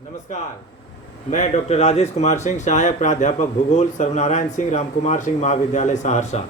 नमस्कार, मैं डॉक्टर राजेश कुमार सिंह, सहायक प्राध्यापक भूगोल, सर्वनारायण सिंह रामकुमार सिंह महाविद्यालय सहरसा।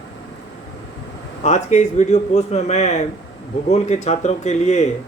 आज के इस वीडियो पोस्ट में मैं भूगोल के छात्रों के लिए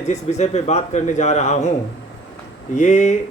जिस विषय पे बात करने जा रहा हूँ, ये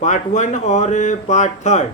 पार्ट 1 और पार्ट 3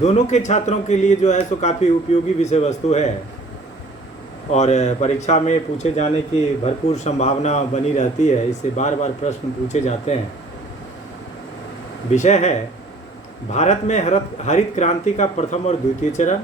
दोनों के छात्रों के लिए जो है सो काफ़ी उपयोगी विषय वस्तु है और परीक्षा में पूछे जाने की भरपूर संभावना बनी रहती है। इससे बार बार प्रश्न पूछे जाते हैं। विषय है भारत में हरित क्रांति का प्रथम और द्वितीय चरण,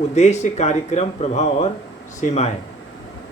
उद्देश्य, कार्यक्रम, प्रभाव और सीमाएं।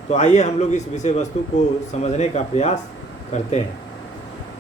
तो आइए हम लोग इस विषय वस्तु को समझने का प्रयास करते हैं।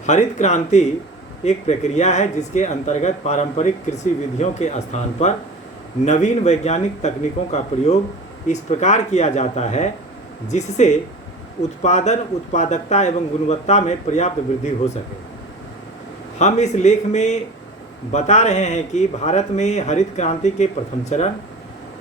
हरित क्रांति एक प्रक्रिया है जिसके अंतर्गत पारंपरिक कृषि विधियों के स्थान पर नवीन वैज्ञानिक तकनीकों का प्रयोग इस प्रकार किया जाता है जिससे उत्पादन, उत्पादकता एवं गुणवत्ता में पर्याप्त वृद्धि हो सके। हम इस लेख में बता रहे हैं कि भारत में हरित क्रांति के प्रथम चरण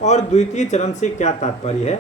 और द्वितीय चरण से क्या तात्पर्य है।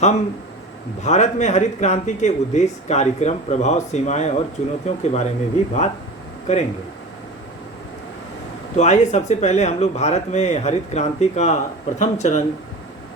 हम भारत में हरित क्रांति के उद्देश्य, कार्यक्रम, प्रभाव, सीमाएं और चुनौतियों के बारे में भी बात करेंगे। तो आइए सबसे पहले हम लोग भारत में हरित क्रांति का प्रथम चरण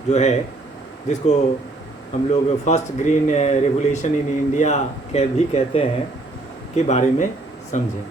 जो है, जिसको हम लोग first green revolution in India भी कहते हैं, के बारे में समझें।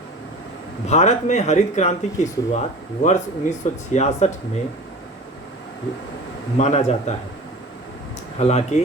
भारत में हरित क्रांति की शुरुआत वर्ष 1966 में माना जाता है। हालांकि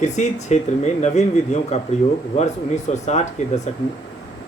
कृषि क्षेत्र में नवीन विधियों का प्रयोग वर्ष 1960 के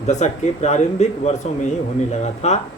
दशक के प्रारंभिक वर्षों में ही होने लगा था।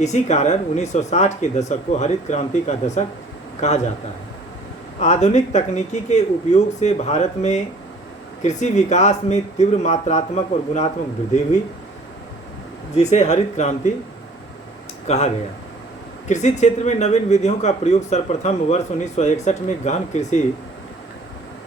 इसी कारण 1960 के दशक को हरित क्रांति का दशक कहा जाता है। आधुनिक तकनीकी के उपयोग से भारत में कृषि विकास में तीव्र मात्रात्मक और गुणात्मक वृद्धि हुई, जिसे हरित क्रांति कहा गया। कृषि क्षेत्र में नवीन विधियों का प्रयोग सर्वप्रथम वर्ष 1961 में गहन कृषि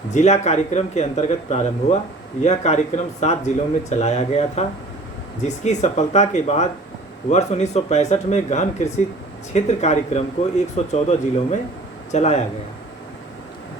जिला कार्यक्रम के अंतर्गत प्रारंभ हुआ। यह कार्यक्रम 7 जिलों में चलाया गया था, जिसकी सफलता के बाद वर्ष 1965 में गहन कृषि क्षेत्र कार्यक्रम को 114 जिलों में चलाया गया।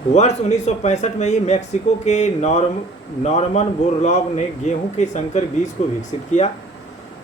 वर्ष 1965 में ही मैक्सिको के नॉर्मन बोरलॉग ने गेहूं के संकर बीज को विकसित किया।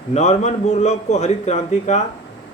नॉर्मन बोरलॉग को हरित क्रांति का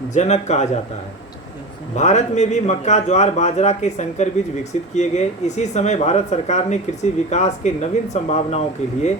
जनक कहा जाता है। भारत में भी मक्का, ज्वार, बाजरा के संकर बीज विकसित किए गए। इसी समय भारत सरकार ने कृषि विकास के नवीन संभावनाओं के लिए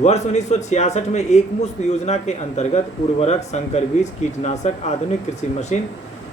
वर्ष 1966 में एकमुश्त योजना के अंतर्गत उर्वरक, संकर बीज, कीटनाशक, आधुनिक कृषि मशीन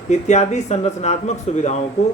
इत्यादि संरचनात्मक सुविधाओं को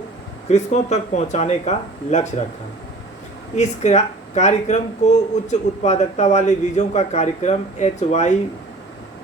कृषकों तक पहुंचाने का लक्ष्य रखा। इस कार्यक्रम को उच्च उत्पादकता वाले बीजों का कार्यक्रम HY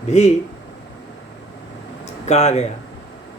भी कहा गया।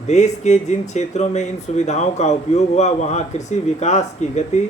देश के जिन क्षेत्रों में इन सुविधाओं का उपयोग हुआ, वहां कृषि विकास की गति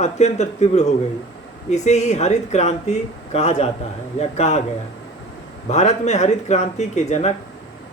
अत्यंत तीव्र हो गई। इसे ही हरित क्रांति कहा जाता है या कहा गया। भारत में हरित क्रांति के जनक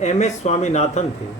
MS स्वामीनाथन थे।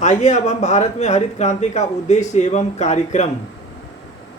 आइए अब हम भारत में हरित क्रांति का उद्देश्य एवं कार्यक्रम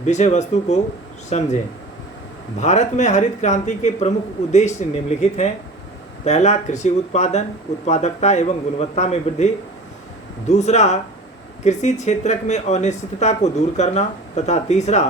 विषय वस्तु को समझें। भारत में हरित क्रांति के प्रमुख उद्देश्य निम्नलिखित हैं। पहला, कृषि उत्पादन, उत्पादकता एवं गुणवत्ता में वृद्धि। दूसरा, कृषि क्षेत्र में अनिश्चितता को दूर करना। तथा तीसरा,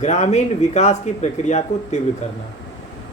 ग्रामीण विकास की प्रक्रिया को तीव्र करना।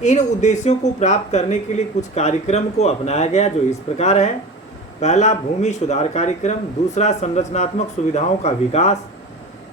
इन उद्देश्यों को प्राप्त करने के लिए कुछ कार्यक्रम को अपनाया गया, जो इस प्रकार है। पहला, भूमि सुधार कार्यक्रम। दूसरा, संरचनात्मक सुविधाओं का विकास।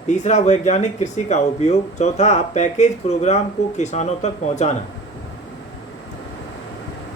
तीसरा, वैज्ञानिक कृषि का उपयोग। चौथा, पैकेज प्रोग्राम को किसानों तक पहुंचाना।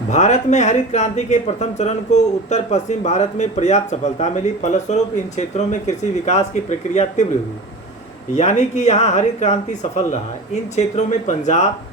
भारत में हरित क्रांति के प्रथम चरण को उत्तर पश्चिम भारत में पर्याप्त सफलता मिली। फलस्वरूप इन क्षेत्रों में कृषि विकास की प्रक्रिया तीव्र हुई, यानी कि यहाँ हरित क्रांति सफल रहा। इन क्षेत्रों में पंजाब,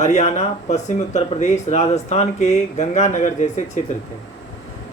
हरियाणा, पश्चिमी उत्तर प्रदेश, राजस्थान के गंगानगर जैसे क्षेत्र थे।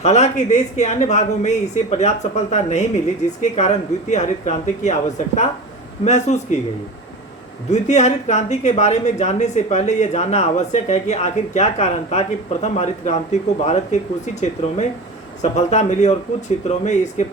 हालांकि देश के अन्य भागों में इसे पर्याप्त सफलता नहीं मिली, जिसके कारण द्वितीय हरित क्रांति की आवश्यकता महसूस की गई। द्वितीय हरित क्रांति के बारे में जानने से पहले यह जानना आवश्यक है कि आखिर क्या कारण था कि प्रथम हरित क्रांति को भारत के कुछ क्षेत्रों में सफलता मिली और कुछ क्षेत्रों में इसके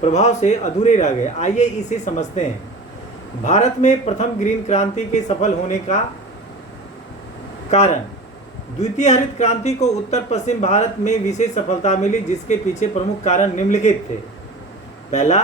प्रभाव से अधूरे रह गए। आइए इसे समझते हैं। भारत में प्रथम ग्रीन क्रांति के सफल होने का कारण। द्वितीय हरित क्रांति को उत्तर पश्चिम भारत में विशेष सफलता मिली, जिसके पीछे प्रमुख कारण निम्नलिखित थे। पहला,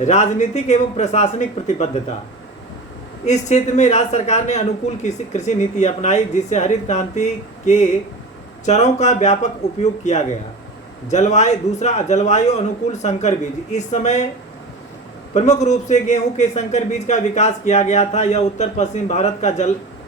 राजनीतिक एवं प्रशासनिक प्रतिबद्धता। इस क्षेत्र में राज्य सरकार ने अनुकूल कृषि नीति अपनाई, जिससे हरित क्रांति के चरों का व्यापक उपयोग किया गया। दूसरा, जलवायु अनुकूल संकर बीज। इस समय प्रमुख रूप से गेहूं के संकर बीज का विकास किया गया था। यह उत्तर पश्चिम भारत का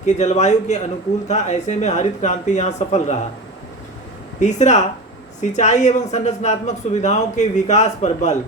जलवायु के अनुकूल था। ऐसे में हरित क्रांति यहाँ सफल रहा। तीसरा, सिंचाई एवं संरचनात्मक सुविधाओं के विकास पर बल।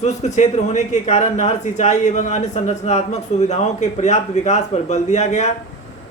शुष्क क्षेत्र होने के कारण नहर सिंचाई एवं अन्य संरचनात्मक सुविधाओं के पर्याप्त विकास पर बल दिया गया,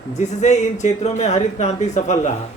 जिससे इन क्षेत्रों में हरित क्रांति सफल रहा।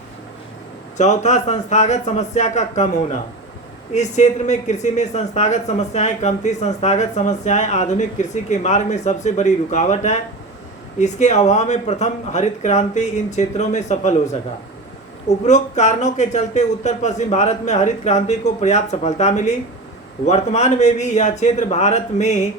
चौथा, संस्थागत समस्या का कम होना। इस क्षेत्र में कृषि में संस्थागत समस्याएं कम थी। संस्थागत समस्याएं आधुनिक कृषि के मार्ग में सबसे बड़ी रुकावट है। इसके अभाव में प्रथम हरित क्रांति इन क्षेत्रों में सफल हो सका। उपरोक्त कारणों के चलते उत्तर पश्चिम भारत में हरित क्रांति को पर्याप्त सफलता मिली। वर्तमान में भी यह क्षेत्र भारत में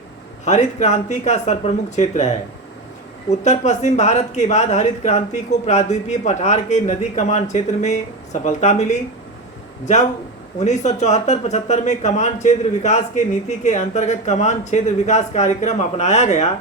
हरित क्रांति का सर्वप्रमुख क्षेत्र है। उत्तर पश्चिम भारत के बाद हरित क्रांति को प्रायद्वीपीय पठार के नदी कमान क्षेत्र में सफलता मिली। जब 1974-75 में कमान क्षेत्र विकास के नीति के अंतर्गत कमान क्षेत्र विकास कार्यक्रम अपनाया गया,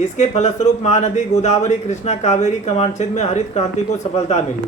इसके फलस्वरूप महानदी गोदावरी, कृष्णा, कावेरी कमान क्षेत्र में हरित क्रांति को सफलता मिली।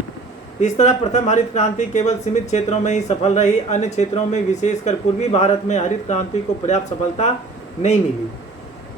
इस तरह प्रथम हरित क्रांति केवल सीमित क्षेत्रों में ही सफल रही। अन्य क्षेत्रों में, विशेषकर पूर्वी भारत में हरित क्रांति को पर्याप्त सफलता नहीं मिली।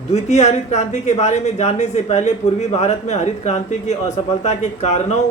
द्वितीय हरित क्रांति के बारे में जानने से पहले पूर्वी भारत में हरित क्रांति की असफलता के कारणों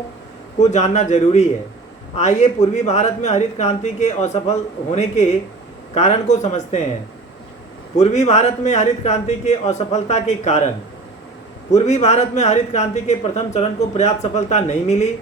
को जानना जरूरी है। आइए पूर्वी भारत में हरित क्रांति के असफल होने के कारण को समझते हैं। पूर्वी भारत में हरित क्रांति के असफलता के कारण। पूर्वी भारत में हरित क्रांति के प्रथम चरण को पर्याप्त सफलता नहीं मिली।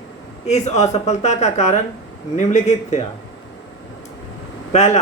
इस असफलता का कारण निम्नलिखित था। पहला,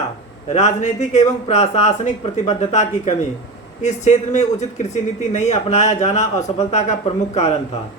राजनीतिक एवं प्रशासनिक प्रतिबद्धता की कमी। इस क्षेत्र में उचित कृषि नीति नहीं अपनाया जाना असफलता का प्रमुख कारण था।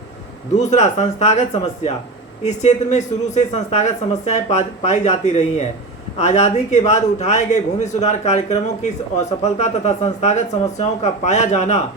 दूसरा, संस्थागत समस्या। इस क्षेत्र में शुरू से संस्थागत समस्याएं पाई जाती रही हैं। आज़ादी के बाद उठाए गए भूमि सुधार कार्यक्रमों की असफलता तथा संस्थागत समस्याओं का पाया जाना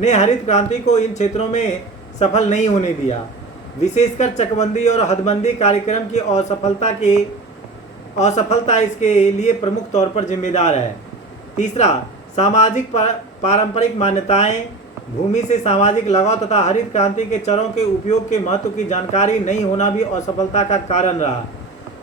ने हरित क्रांति को इन क्षेत्रों में सफल नहीं होने दिया। विशेषकर चकबंदी और हदबंदी कार्यक्रम की असफलता इसके लिए प्रमुख तौर पर जिम्मेदार है। तीसरा, सामाजिक पारंपरिक मान्यताएं, भूमि से सामाजिक लगाव तथा हरित क्रांति के चरों के उपयोग के महत्व की जानकारी नहीं होना भी असफलता का कारण रहा।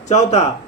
चौथा,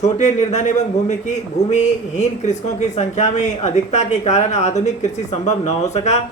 छोटे निर्धन एवं भूमिहीन कृषकों की संख्या में अधिकता के कारण आधुनिक कृषि संभव न हो सका।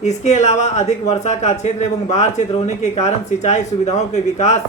इसके अलावा अधिक वर्षा का क्षेत्र एवं बाढ़ क्षेत्र होने के कारण सिंचाई सुविधाओं के विकास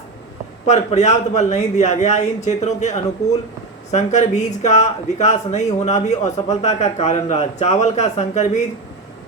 पर पर्याप्त बल नहीं दिया गया। इन क्षेत्रों के अनुकूल संकर बीज का विकास नहीं होना भी असफलता का कारण रहा। चावल का संकर बीज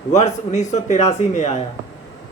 वर्ष 1983 में आया।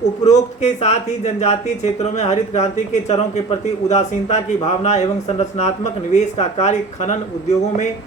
उपरोक्त के साथ ही जनजातीय क्षेत्रों में हरित क्रांति के चरों के प्रति उदासीनता की भावना एवं संरचनात्मक निवेश का कार्य खनन उद्योगों में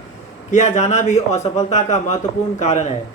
किया जाना भी असफलता का महत्वपूर्ण कारण है।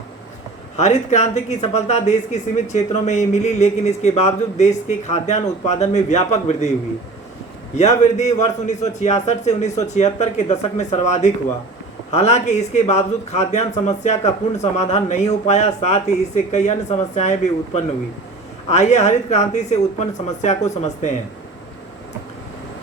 हरित क्रांति की सफलता देश की सीमित क्षेत्रों में ही मिली, लेकिन इसके बावजूद देश के खाद्यान्न उत्पादन में व्यापक वृद्धि हुई। यह वृद्धि वर्ष 1966 से 1976 के दशक में सर्वाधिक हुआ। हालांकि इसके बावजूद खाद्यान्न समस्या का पूर्ण समाधान नहीं हो पाया, साथ ही इससे कई अन्य समस्याएं भी उत्पन्न हुई। आइए हरित क्रांति से उत्पन्न समस्या को समझते हैं।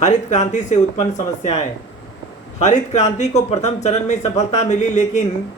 हरित क्रांति से उत्पन्न समस्याएं। हरित क्रांति को प्रथम चरण में सफलता मिली, लेकिन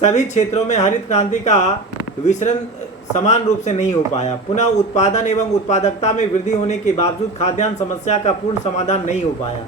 सभी क्षेत्रों में हरित क्रांति का विचरण समान रूप से नहीं हो पाया। पुनः उत्पादन एवं उत्पादकता में वृद्धि होने के बावजूद खाद्यान्न समस्या का पूर्ण समाधान नहीं हो पाया।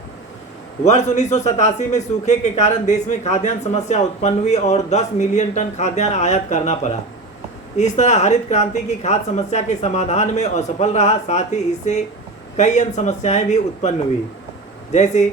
वर्ष 1987 में सूखे के कारण देश में खाद्यान्न समस्या उत्पन्न हुई और 10 मिलियन टन खाद्यान्न आयात करना पड़ा। इस तरह हरित क्रांति की खाद्य समस्या के समाधान में असफल रहा। साथ ही इससे कई अन्य समस्याएं भी उत्पन्न हुई, जैसे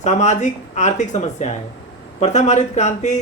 सामाजिक आर्थिक समस्याएं। प्रथम हरित क्रांति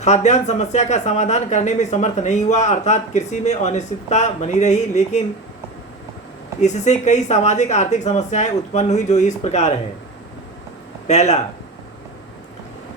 खाद्यान्न समस्या का समाधान करने में समर्थ नहीं हुआ, अर्थात कृषि में अनिश्चितता बनी रही, लेकिन इससे कई सामाजिक आर्थिक समस्याएं उत्पन्न हुई जो इस प्रकार है। पहला,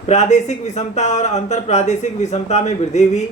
प्रादेशिक विषमता और अंतर प्रादेशिक विषमता में वृद्धि हुई।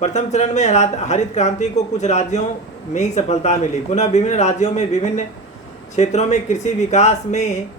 प्रथम चरण में हरित क्रांति को कुछ राज्यों में ही सफलता मिली। पुनः विभिन्न राज्यों में विभिन्न क्षेत्रों में कृषि विकास में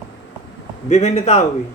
विभिन्नता हुई।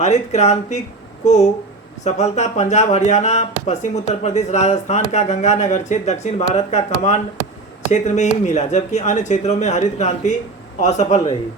हरित क्रांति को सफलता पंजाब, हरियाणा, पश्चिम उत्तर प्रदेश, राजस्थान का गंगानगर क्षेत्र, दक्षिण भारत का कमांड क्षेत्र में ही मिला, जबकि अन्य क्षेत्रों में हरित क्रांति असफल रही।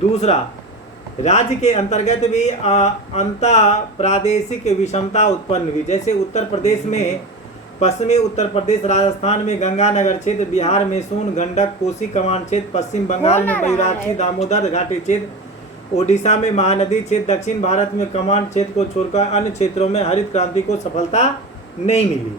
दूसरा, राज्य के अंतर्गत भी अंतर प्रादेशिक विषमता उत्पन्न हुई। जैसे उत्तर प्रदेश में पश्चिमी उत्तर प्रदेश, राजस्थान में गंगानगर क्षेत्र, बिहार में सोन, गंडक, कोसी कमान क्षेत्र, पश्चिम बंगाल में मयूराक्षी, दामोदर घाटी क्षेत्र, ओडिशा में महानदी क्षेत्र, दक्षिण भारत में कमांड क्षेत्र को छोड़कर अन्य क्षेत्रों में हरित क्रांति को सफलता नहीं मिली।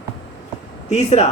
तीसरा,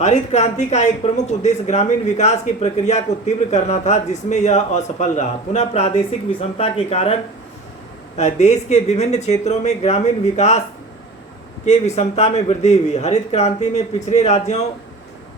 हरित क्रांति का एक प्रमुख उद्देश्य ग्रामीण विकास की प्रक्रिया को तीव्र करना था, जिसमें यह असफल रहा। पुनः प्रादेशिक विषमता के कारण देश के विभिन्न क्षेत्रों में ग्रामीण विकास के विषमता में वृद्धि हुई। हरित क्रांति में पिछड़े राज्यों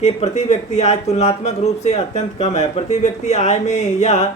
के प्रति व्यक्ति आय तुलनात्मक रूप से अत्यंत कम है। प्रति व्यक्ति आय में यह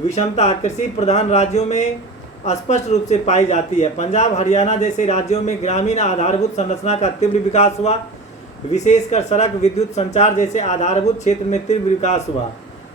विषमता कृषि प्रधान राज्यों में स्पष्ट रूप से पाई जाती है। पंजाब, हरियाणा जैसे राज्यों में ग्रामीण आधारभूत संरचना का तीव्र विकास हुआ, विशेषकर सड़क, विद्युत, संचार जैसे आधारभूत क्षेत्र में तीव्र विकास हुआ।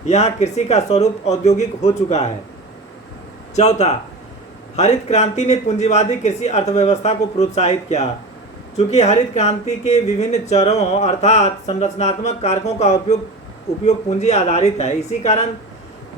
यहाँ कृषि का स्वरूप औद्योगिक हो चुका है। चौथा, हरित क्रांति ने पूंजीवादी कृषि अर्थव्यवस्था को प्रोत्साहित किया। चूंकि हरित क्रांति के विभिन्न चरों अर्थात संरचनात्मक कारकों का उपयोग पूंजी आधारित है, इसी कारण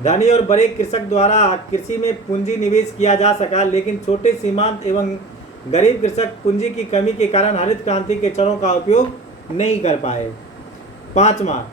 धनी और बड़े कृषक द्वारा कृषि में पूंजी निवेश किया जा सका, लेकिन छोटे सीमांत एवं गरीब कृषक पूंजी की कमी के कारण हरित क्रांति के चरों का उपयोग नहीं कर पाए। पांचवा,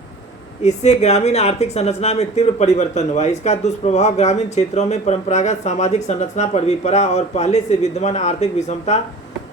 इससे ग्रामीण आर्थिक संरचना में तीव्र परिवर्तन हुआ। इसका दुष्प्रभाव ग्रामीण क्षेत्रों में परंपरागत सामाजिक संरचना पर भी पड़ा और पहले से विद्यमान आर्थिक विषमता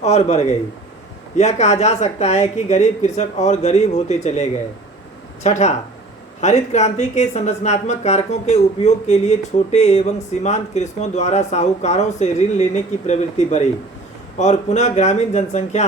और बढ़ गई। यह कहा जा सकता है कि गरीब कृषक और गरीब होते चले गए। छठा, हरित क्रांति के संरचनात्मक कारकों के उपयोग के लिए छोटे एवं सीमांत कृषकों द्वारा साहूकारों से ऋण लेने की प्रवृत्ति बढ़ी और पुनः ग्रामीण जनसंख्या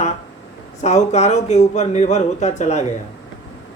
साहूकारों के ऊपर निर्भर होता चला गया।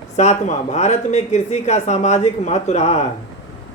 सातवां, भारत में कृषि का सामाजिक महत्व रहा है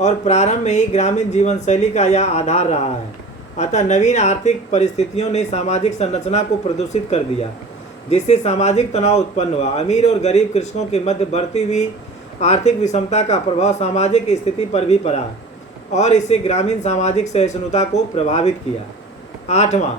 और प्रारंभ में ही ग्रामीण जीवन शैली का यह आधार रहा है। अतः नवीन आर्थिक परिस्थितियों ने सामाजिक संरचना को प्रदूषित कर दिया, जिससे सामाजिक तनाव उत्पन्न हुआ। अमीर और गरीब कृषकों के मध्य बढ़ती हुई आर्थिक विषमता का प्रभाव सामाजिक स्थिति पर भी पड़ा और इससे ग्रामीण सामाजिक सहिष्णुता को प्रभावित किया। आठवां,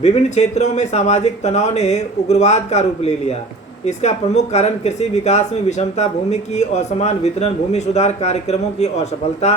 विभिन्न क्षेत्रों में सामाजिक तनाव ने उग्रवाद का रूप ले लिया। इसका प्रमुख कारण कृषि विकास में विषमता, भूमि की असमान वितरण, भूमि सुधार कार्यक्रमों की असफलता,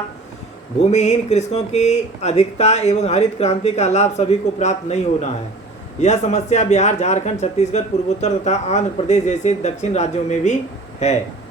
भूमिहीन कृषकों की अधिकता एवं हरित क्रांति का लाभ सभी को प्राप्त नहीं होना है। यह समस्या बिहार, झारखंड, छत्तीसगढ़, पूर्वोत्तर तथा आंध्र प्रदेश जैसे दक्षिण राज्यों में भी है।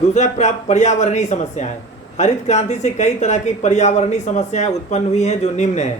दूसरा, पर्यावरणीय समस्याएं। हरित क्रांति से कई तरह की पर्यावरणीय समस्याएं उत्पन्न हुई हैं, जो निम्न है।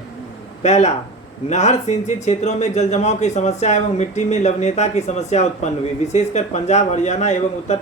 पहला, नहर सिंचित क्षेत्रों में जल जमाव की समस्या एवं मिट्टी में लवणीयता की समस्या उत्पन्न हुई। विशेषकर पंजाब, हरियाणा एवं उत्तर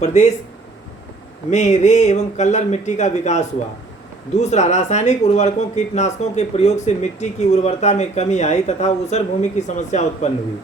प्रदेश में रे एवं कल्लर मिट्टी का विकास हुआ। दूसरा, रासायनिक उर्वरकों, कीटनाशकों के प्रयोग से मिट्टी की उर्वरता में कमी आई तथा ऊसर भूमि की समस्या उत्पन्न हुई।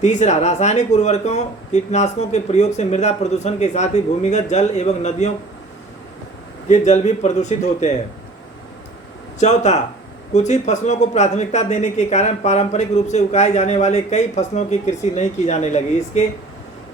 तीसरा, रासायनिक उर्वरकों, कीटनाशकों के प्रयोग से मृदा प्रदूषण के साथ ही भूमिगत जल एवं नदियों के जल भी प्रदूषित होते हैं। चौथा, कुछ ही फसलों को प्राथमिकता देने के कारण पारंपरिक रूप से उगाए जाने वाले कई फसलों की कृषि नहीं की जाने लगी।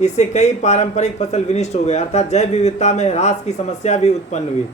इससे कई पारंपरिक फसल विनष्ट हो गए, अर्थात जैव विविधता में ह्रास की समस्या भी उत्पन्न हुई।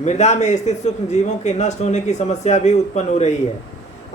मृदा में स्थित सूक्ष्म जीवों के नष्ट होने की समस्या भी उत्पन्न हो रही है।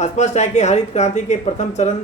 स्पष्ट है कि हरित क्रांति के प्रथम चरण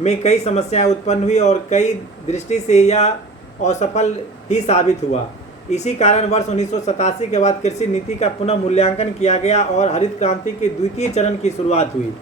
में कई समस्याएं उत्पन्न हुई और कई दृष्टि से यह असफल ही साबित हुआ। इसी कारण वर्ष 1987 के बाद कृषि नीति का पुनः मूल्यांकन किया गया और हरित क्रांति के द्वितीय चरण की शुरुआत हुई,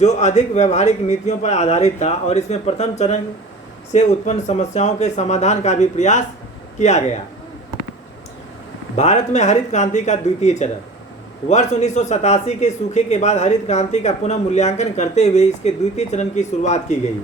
जो अधिक व्यवहारिक नीतियों पर आधारित था और इसमें प्रथम चरण से उत्पन्न समस्याओं के समाधान का भी प्रयास किया गया। भारत में हरित क्रांति का द्वितीय चरण। वर्ष 1987 के सूखे के बाद हरित क्रांति का पुनः मूल्यांकन करते हुए इसके द्वितीय चरण की शुरुआत की गई।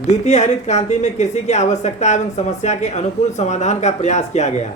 द्वितीय हरित क्रांति में कृषि की आवश्यकता एवं समस्या के अनुकूल समाधान का प्रयास किया गया।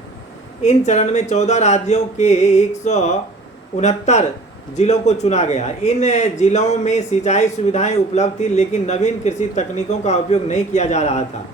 इन चरण में 14 राज्यों के 169 जिलों को चुना गया। इन जिलों में सिंचाई सुविधाएं उपलब्ध थी, लेकिन नवीन कृषि तकनीकों का उपयोग नहीं किया जा रहा था।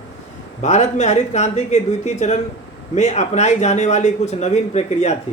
भारत में हरित क्रांति के द्वितीय चरण में अपनाई जाने वाली कुछ नवीन प्रक्रिया थी।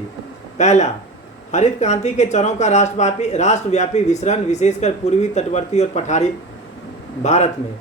पहला, हरित क्रांति के चरों का राष्ट्रव्यापी वितरण, विशेषकर पूर्वी तटवर्ती और पठारी भारत में।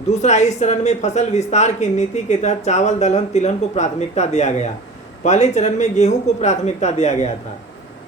दूसरा, इस चरण में फसल विस्तार की नीति के तहत चावल, दलहन, तिलहन को प्राथमिकता दिया गया। पहले चरण में गेहूं को प्राथमिकता दिया गया था।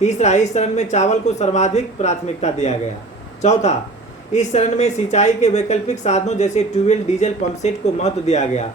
तीसरा, इस चरण में चावल को सर्वाधिक प्राथमिकता दिया गया। चौथा, इस चरण में सिंचाई के वैकल्पिक साधनों जैसे ट्यूबवेल, डीजल पंपसेट को महत्व दिया गया।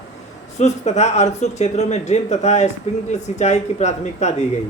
शुष्क तथा अर्धशुष्क क्षेत्रों में ड्रिप तथा स्प्रिंकलर सिंचाई की प्राथमिकता दी गई।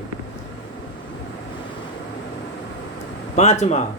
पांचवा,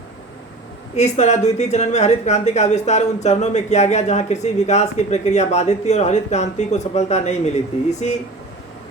इस तरह द्वितीय चरण में हरित क्रांति का विस्तार उन चरणों में किया गया जहां कृषि विकास की प्रक्रिया बाधित थी और हरित क्रांति को सफलता नहीं मिली थी। इसी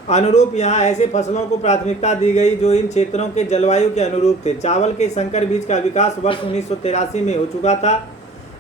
अनुरूप यहाँ ऐसे फसलों को प्राथमिकता दी गई जो इन क्षेत्रों के जलवायु के अनुरूप थे। चावल के संकर बीज का विकास वर्ष 1983 में हो चुका था।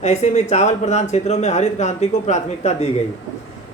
ऐसे में चावल प्रधान क्षेत्रों में हरित क्रांति को प्राथमिकता दी गई।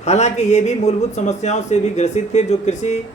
हालांकि ये भी मूलभूत समस्याओं से भी ग्रसित थे जो कृषि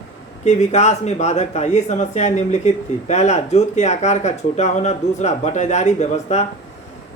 के विकास में बाधक था। ये समस्याएं निम्नलिखित थी। पहला, जोत के आकार का छोटा होना। दूसरा, बटाईदारी व्यवस्था।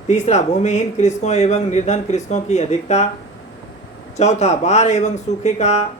तीसरा, भूमिहीन कृषकों एवं निर्धन कृषकों की अधिकता। चौथा, बाढ़ एवं सूखे का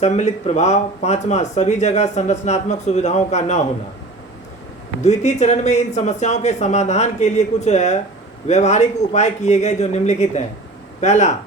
सम्मिलित प्रभाव। पांचवा, सभी जगह संरचनात्मक सुविधाओं का न होना। द्वितीय चरण में इन समस्याओं के समाधान के लिए कुछ व्यवहारिक उपाय किए गए जो निम्नलिखित हैं। पहला,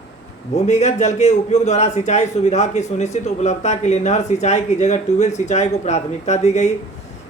भूमिगत जल के उपयोग द्वारा सिंचाई सुविधा की सुनिश्चित उपलब्धता के लिए नहर सिंचाई की जगह ट्यूबवेल सिंचाई को प्राथमिकता दी गई।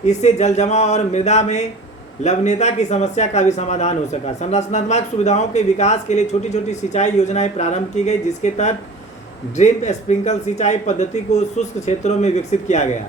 इससे जल जमाव और मृदा में लवणीयता की समस्या का भी समाधान हो सका। संरचनात्मक सुविधाओं के विकास के लिए छोटी छोटी सिंचाई योजनाएं प्रारंभ की गई, जिसके तहत ड्रिप स्प्रिंकल सिंचाई पद्धति को शुष्क क्षेत्रों में विकसित किया गया।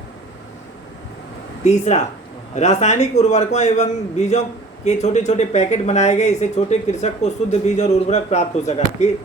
तीसरा, रासायनिक उर्वरकों एवं बीजों के छोटे छोटे पैकेट बनाए गए। इससे छोटे कृषक को शुद्ध बीज और उर्वरक प्राप्त हो सका।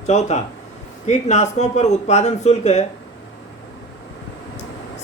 चौथा, कीटनाशकों पर उत्पादन शुल्क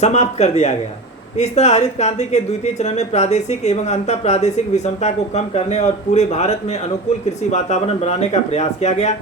समाप्त कर दिया गया। इस तरह हरित क्रांति के द्वितीय चरण में प्रादेशिक एवं अंतर प्रादेशिक विषमता को कम करने और पूरे भारत में अनुकूल कृषि वातावरण बनाने का प्रयास किया गया।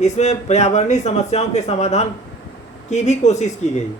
इसमें पर्यावरणीय समस्याओं के समाधान की भी कोशिश की गई।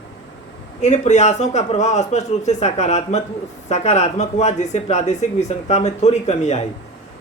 इन प्रयासों का प्रभाव स्पष्ट रूप से सकारात्मक हुआ, जिससे प्रादेशिक विषमता में थोड़ी कमी आई।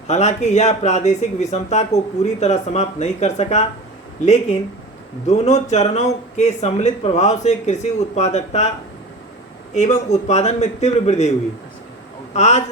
हालांकि यह प्रादेशिक विषमता को पूरी तरह समाप्त नहीं कर सका, लेकिन दोनों चरणों के सम्मिलित प्रभाव से कृषि उत्पादकता एवं उत्पादन में तीव्र वृद्धि हुई। आज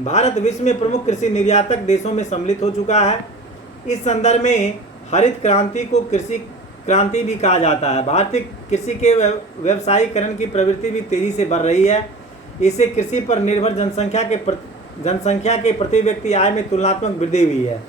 भारत विश्व में प्रमुख कृषि निर्यातक देशों में सम्मिलित हो चुका है। इस संदर्भ में हरित क्रांति को कृषि क्रांति भी कहा जाता है। भारतीय कृषि के व्यवसायीकरण की प्रवृत्ति भी तेजी से बढ़ रही है। इससे कृषि पर निर्भर जनसंख्या के प्रति व्यक्ति आय में तुलनात्मक वृद्धि हुई है।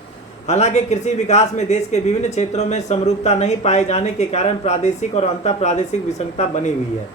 हालांकि कृषि विकास में देश के विभिन्न क्षेत्रों में समरूपता नहीं पाए जाने के कारण प्रादेशिक और अंतर प्रादेशिक विसंगतता बनी हुई है।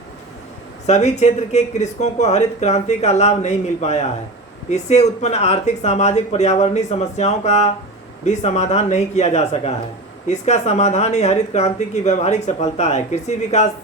सभी क्षेत्र के कृषकों को हरित क्रांति का लाभ नहीं मिल पाया है। इससे उत्पन्न आर्थिक, सामाजिक, पर्यावरणीय समस्याओं का भी समाधान नहीं किया जा सका है। इसका समाधान ही हरित क्रांति की व्यवहारिक सफलता है। कृषि विकास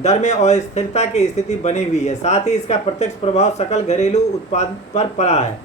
दर में अस्थिरता की स्थिति बनी हुई है, साथ ही इसका प्रत्यक्ष प्रभाव सकल घरेलू उत्पाद पर पड़ा है।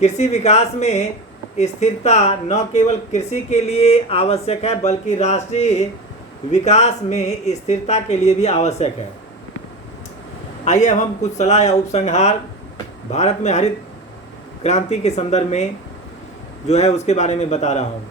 कृषि विकास में स्थिरता न केवल कृषि के लिए आवश्यक है, बल्कि राष्ट्रीय विकास में स्थिरता के लिए भी आवश्यक है। आइए हम कुछ सलाह या उपसंहार भारत में हरित क्रांति के संदर्भ में जो है उसके बारे में बता रहा हूँ।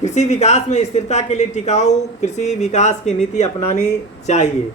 कृषि विकास में स्थिरता के लिए टिकाऊ कृषि विकास की नीति अपनानी चाहिए,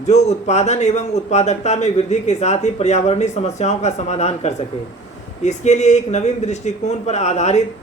जो उत्पादन एवं उत्पादकता में वृद्धि के साथ ही पर्यावरणीय समस्याओं का समाधान कर सके। इसके लिए एक नवीन दृष्टिकोण पर आधारित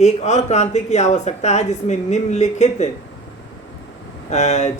एक और क्रांति की आवश्यकता है, जिसमें निम्नलिखित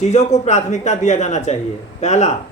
चीज़ों को प्राथमिकता दिया जाना चाहिए। पहला,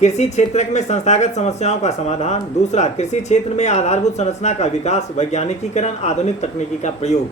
कृषि क्षेत्र में संस्थागत समस्याओं का समाधान। दूसरा, कृषि क्षेत्र में आधारभूत संरचना का विकास, वैज्ञानिकीकरण, आधुनिक तकनीकी का प्रयोग।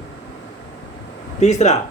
तीसरा,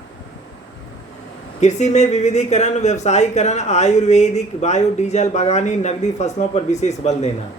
कृषि में विविधीकरण, व्यवसायीकरण, आयुर्वेदिक, बायोडीजल, बागानी, नकदी फसलों पर विशेष बल देना।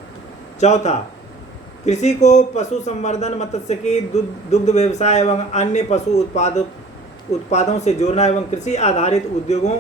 चौथा, कृषि को पशु संवर्धन, मत्स्यिकी, दुग्ध व्यवसाय एवं अन्य पशु उत्पादों से जोड़ना एवं कृषि आधारित उद्योगों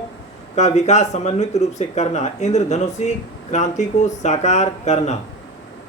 का विकास समन्वित रूप से करना, इंद्रधनुषी क्रांति को साकार करना।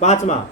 पांचवा,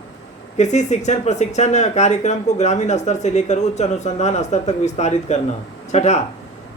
कृषि शिक्षण प्रशिक्षण कार्यक्रम को ग्रामीण स्तर से लेकर उच्च अनुसंधान स्तर तक विस्तारित करना। छठा,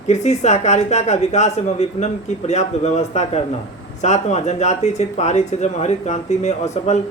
कृषि सहकारिता का विकास एवं विपणन की पर्याप्त व्यवस्था करना। सातवां, जनजातीय क्षेत्र, पहाड़ी क्षेत्र में हरित क्रांति में असफल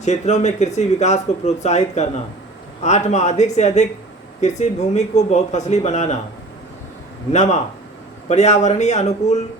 क्षेत्रों में कृषि विकास को प्रोत्साहित करना। आठवां, अधिक से अधिक कृषि भूमि को बहुफसली बनाना। नवां, पर्यावरणीय अनुकूल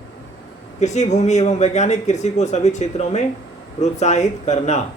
कृषि भूमि एवं वैज्ञानिक कृषि को सभी क्षेत्रों में प्रोत्साहित करना।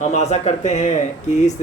हम आशा करते हैं कि इस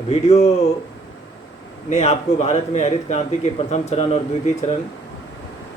वीडियो ने आपको भारत में हरित क्रांति के प्रथम चरण और द्वितीय चरण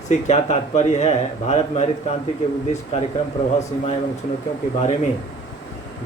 से क्या तात्पर्य है, भारत में हरित क्रांति के उद्देश्य, कार्यक्रम, प्रभाव, सीमा एवं चुनौतियों के बारे में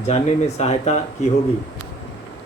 जानने में सहायता की होगी।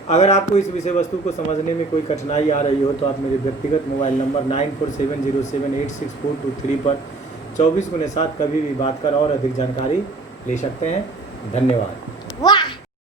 अगर आपको इस विषय वस्तु को समझने में कोई कठिनाई आ रही हो तो आप मेरे व्यक्तिगत मोबाइल नंबर 9470786423 पर 24/7 कभी भी बात कर और अधिक जानकारी ले सकते हैं। धन्यवाद।